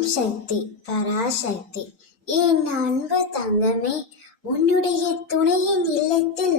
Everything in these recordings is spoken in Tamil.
ஓம் சக்தி பராசக்தி. என் அன்பு தங்கமே, உன்னுடைய துணையின் இல்லத்தில்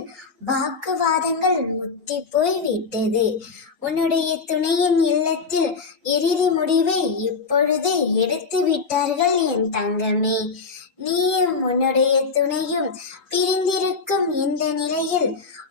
வாக்குவாதங்கள் முத்தி போய் விட்டது. உன்னுடைய துணையின் இல்லத்தில் இறுதி முடிவை இப்பொழுதே எடுத்து விட்டார்கள் என் தங்கமே. நீயும் உன்னுடைய துணையும் பிரிந்திருக்கும் இந்த நிலையில்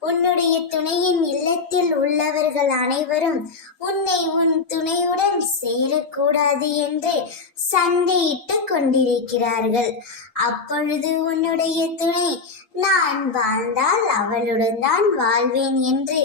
உன்னுடைய துணையின் இல்லத்தில் உள்ளவர்கள் அனைவரும் உன்னை உன் துணையுடன் சேரக்கூடாது என்று சண்டையிட்டு கொண்டிருக்கிறார்கள். அப்பொழுது உன்னுடைய துணை, நான் வாழ்ந்தால் அவளுடன் தான் வாழ்வேன் என்று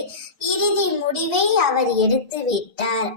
இறுதி முடிவை அவர் எடுத்து விட்டார்.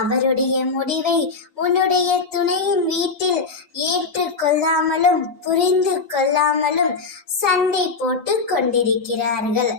அவருடைய முடிவை உன்னுடைய துணையின் வீட்டில் ஏற்றுக்கொள்ளாமலும் புரிந்து கொள்ளாமலும் சண்டை போட்டு கொண்டிருக்கிறார்கள்.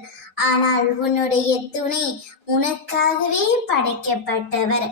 ஆனால் உன்னுடைய துணை உனக்காகவே படைக்கப்பட்டவர்.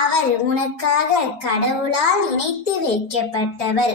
அவர் உனக்காக கடவுளால் இணைத்து வைக்கப்பட்டவர்.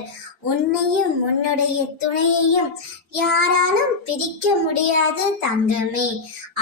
உன்னையும் உன்னுடைய துணையையும் யாராலும் பிரிக்க முடியாது தங்கமே.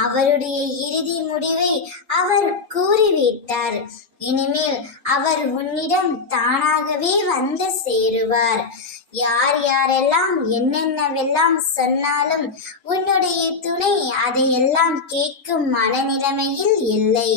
அவருடைய இறுதி முடிவை அவர் கூறிவிட்டார். இனிமேல் அவர் உன்னிடம் தானாகவே வந்து சேருவார். யார் யாரெல்லாம் என்னென்னவெல்லாம் சொன்னாலும் உன்னுடைய துணை அதையெல்லாம் கேட்கும் மனநிலைமையில் இல்லை.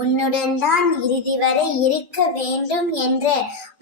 உன்னுடன் தான் இறுதி வரை இருக்க வேண்டும் என்ற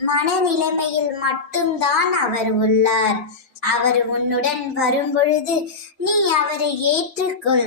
மனநிலைமையில் மட்டும்தான் அவர் உள்ளார். அவர் உன்னுடன் வரும்பொழுது நீ அவரை ஏற்றுக்கொள்.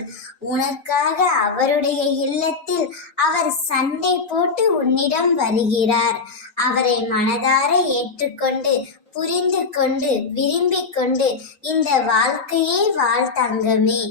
உனக்காக அவருடைய இல்லத்தில் அவர் சண்டை போட்டு உன்னிடம் வருகிறார். அவரை மனதார ஏற்றுக்கொண்டு புரிந்து கொண்டு விரும்பிக் கொண்டு இந்த வாழ்க்கையே வாழ் தங்கமே.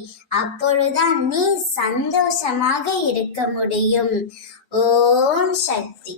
அப்பொழுதுதான் நீ சந்தோஷமாக இருக்க முடியும். ஓம் சக்தி.